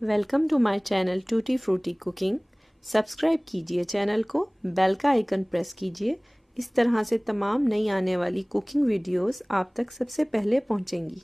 Welcome to my channel tutti frutti cooking. Subscribe कीजिए channel को, bell का icon press कीजिए। इस तरह से तमाम नई आने वाली कुकिंग वीडियोस आप तक सबसे पहले पहुंचेंगी।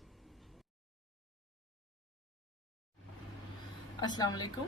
अस्सलाम वालेकुम।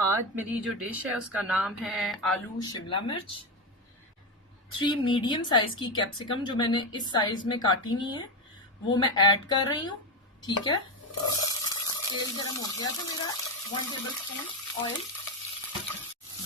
आज मेरी जो डिश है उसका नाम है आलू शिमला मिर्च। 3 मीडियम साइज की कैप्सिकम जो मैंने इस साइज में काटी हुई है वो मैं ऐड कर रही हूँ। ठीक है, तेल गरम हो गया तो मेरा 1 टेबल स्पून ऑयल।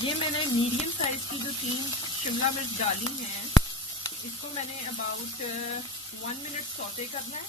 ये मैंने मीडियम साइज की जो 3 शिमला मिर्च डाली हैं इसको मैंने अबाउट 1 मिनट सौटे करना है।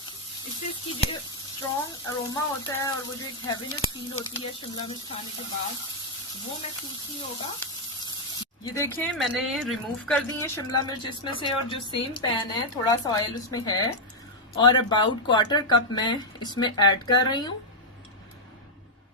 इससे इसकी जो स्ट्रॉन्ग अरोमा होता है और वो जो एक हैवीनेस फील होती है शिमला मिर्च खाने के बाद वो महसूस नहीं होगा। ये देखें, मैंने रिमूव कर दी है शिमला मिर्च इसमें से, और जो सेम पैन है थोड़ा सा ऑयल उसमें है और अबाउट 1/4 कप मैं इसमें ऐड कर रही हूँ।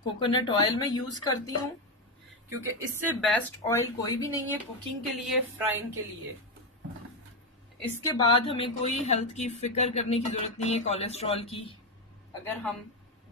कोकोनट ऑयल में यूज करती हूँ क्योंकि इससे बेस्ट ऑयल कोई भी नहीं है कुकिंग के लिए, फ्राइंग के लिए। इसके बाद हमें कोई हेल्थ की फिक्र करने की जरूरत नहीं है कोलेस्ट्रॉल की, अगर हम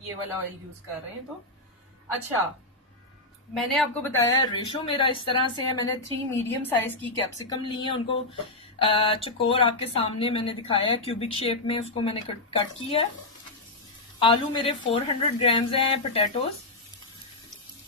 ये वाला ऑयल यूज कर रहे हैं तो। अच्छा, मैंने आपको बताया रेशो मेरा इस तरह से है। मैंने 3 मीडियम साइज की कैप्सिकम ली है, उनको चकोर आपके सामने मैंने दिखाया क्यूबिक शेप में, उसको मैंने कट किया है। आलू मेरे 400 ग्राम्स हैं। पोटैटोज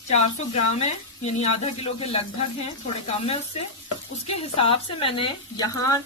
400 ग्राम है, यानी आधा किलो के लगभग हैं, थोड़े कम है उससे। उसके हिसाब से मैंने यहाँ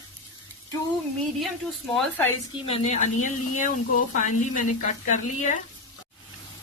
2 मीडियम टू स्मॉल साइज की मैंने अनियन ली है, उनको फाइनली मैंने कट कर ली है।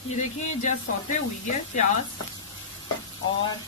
ये देखिए जस्ट सौते हुई है प्याज, और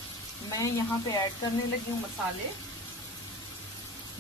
मैं यहाँ पे ऐड करने लगी हूँ मसाले,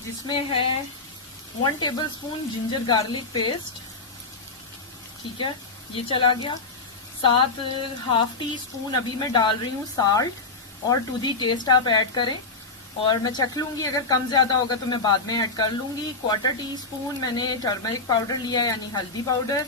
जिसमें है 1 table spoon ginger garlic paste. ठीक है, ये चला गया। साथ हाफ टी स्पून अभी मैं डाल रही हूँ साल्ट, और टू दी टेस्ट आप ऐड करें, और मैं चख लूंगी, अगर कम ज्यादा होगा तो मैं बाद में ऐड कर लूंगी। 1/4 टी स्पून मैंने टर्मरिक पाउडर लिया है, यानी हल्दी पाउडर।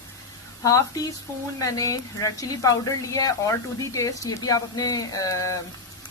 हाफ टी स्पून मैंने रेड चिली पाउडर लिया है, और टू दी टेस्ट, ये भी आप अपने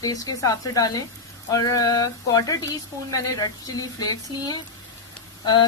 टेस्ट के हिसाब से डालें। और 1/4 टी स्पून मैंने रेड चिली फ्लेक्स लिए हैं।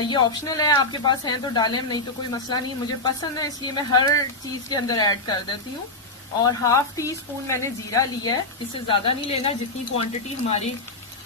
ये ऑप्शनल है, आपके पास हैं तो डालें, नहीं तो कोई मसला नहीं। मुझे पसंद है इसलिए मैं हर चीज के अंदर ऐड कर देती हूँ। और हाफ टी स्पून मैंने जीरा लिया है, इससे ज्यादा नहीं लेना, जितनी क्वांटिटी हमारी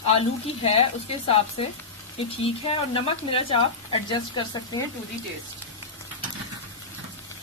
आलू की है उसके हिसाब से ये ठीक है। और नमक मिर्च आप एडजस्ट कर सकते हैं टू दी टेस्ट।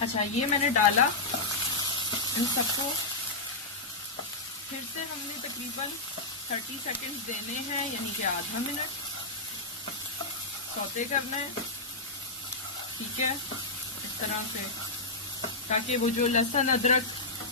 अच्छा, ये मैंने डाला इन सबको, फिर से हमने तकरीबन 30 सेकंड्स देने हैं, यानी कि आधा मिनट सौते करना है। ठीक है, इस तरह से, ताकि वो जो लहसुन अदरक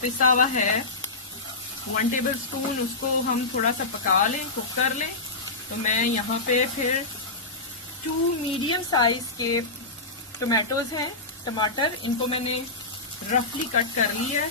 पिसा हुआ है 1 टेबल स्पून, उसको हम थोड़ा सा पका लें, कुक कर लें। तो मैं यहाँ पे फिर 2 मीडियम साइज के टमाटोज हैं, टमाटर, इनको मैंने रफली कट कर ली है,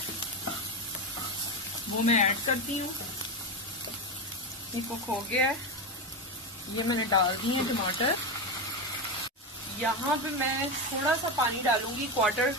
वो मैं ऐड करती हूँ। ये कुक हो गया है, ये मैंने डाल दिए हैं टमाटर। यहाँ पे मैं थोड़ा सा पानी डालूंगी, 1/4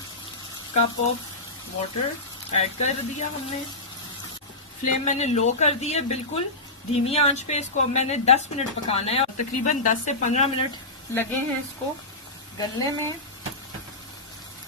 कप ऑफ वाटर ऐड कर दिया हमने। फ्लेम मैंने लो कर दी है, बिल्कुल धीमी आंच पे इसको अब मैंने 10 मिनट पकाना है, और तकरीबन 10 से 15 मिनट लगे हैं इसको गलने में।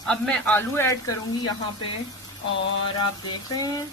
अब मैं आलू ऐड करूंगी यहाँ पे, और आप देख रहे हैं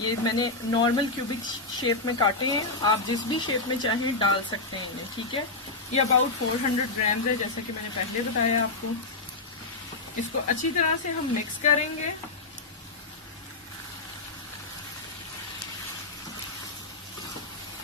ये मैंने नॉर्मल क्यूबिक शेप में काटे हैं, आप जिस भी शेप में चाहें डाल सकते हैं इन्हें। ठीक है, ये अबाउट 400 ग्राम्स है, जैसा कि मैंने पहले बताया आपको। इसको अच्छी तरह से हम मिक्स करेंगे।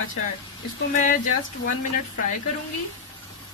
अच्छा, इसको मैं जस्ट 1 मिनट फ्राई करूंगी,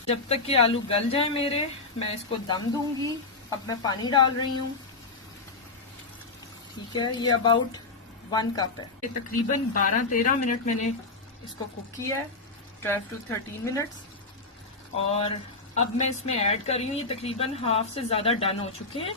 जब तक कि आलू गल जाए मेरे। मैं इसको दम दूंगी। अब मैं पानी डाल रही हूँ। ठीक है, ये अबाउट 1 कप है। ये तकरीबन 12-13 मिनट मैंने इसको कुक किया है, 12 to 13 मिनट्स। और अब मैं इसमें ऐड कर रही हूँ, ये तकरीबन हाफ से ज़्यादा डन हो चुके हैं।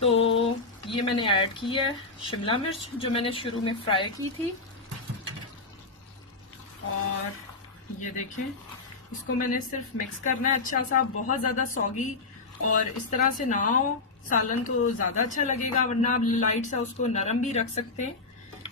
तो ये मैंने ऐड की है शिमला मिर्च, जो मैंने शुरू में फ्राई की थी। और ये देखें, इसको मैंने सिर्फ मिक्स करना है अच्छा सा, बहुत ज़्यादा सॉगी और इस तरह से ना हो। सालन तो ज़्यादा अच्छा लगेगा, वरना आप लाइट सा उसको नरम भी रख सकते हैं।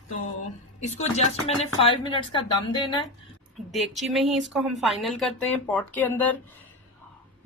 तो इसको जस्ट मैंने 5 मिनट्स का दम देना है। देगची में ही इसको हम फाइनल करते हैं, पॉट के अंदर।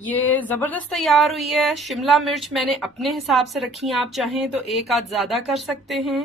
ये ज़बरदस्त तैयार हुई है। शिमला मिर्च मैंने अपने हिसाब से रखी हैं, आप चाहें तो एक आध ज़्यादा कर सकते हैं।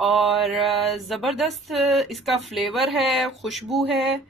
और ज़बरदस्त इसका फ्लेवर है, खुशबू है।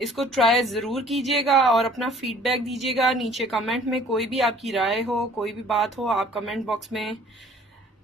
इसको ट्राई ज़रूर कीजिएगा और अपना फीडबैक दीजिएगा नीचे कमेंट में। कोई भी आपकी राय हो, कोई भी बात हो, आप कमेंट बॉक्स में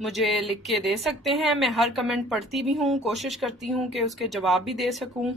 मुझे लिख के दे सकते हैं। मैं हर कमेंट पढ़ती भी हूँ, कोशिश करती हूँ कि उसके जवाब भी दे सकूँ।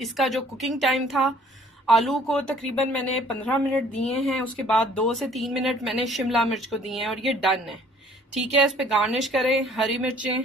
इसका जो कुकिंग टाइम था, आलू को तकरीबन मैंने 15 मिनट दिए हैं, उसके बाद 2 से 3 मिनट मैंने शिमला मिर्च को दिए हैं और ये डन है। ठीक है, इस पे गार्निश करें हरी मिर्चें,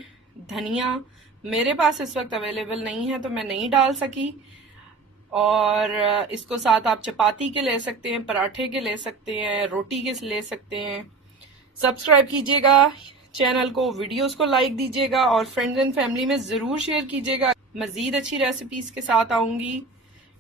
धनिया। मेरे पास इस वक्त अवेलेबल नहीं है तो मैं नहीं डाल सकी। और इसको साथ आप चपाती के ले सकते हैं, पराठे के ले सकते हैं, रोटी के ले सकते हैं। सब्सक्राइब कीजिएगा चैनल को, वीडियोस को लाइक दीजिएगा और फ्रेंड्स एंड फैमिली में ज़रूर शेयर कीजिएगा। मज़ीद अच्छी रेसिपीज़ के साथ आऊँगी।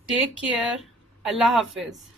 Take care. अल्लाह हाफिज़।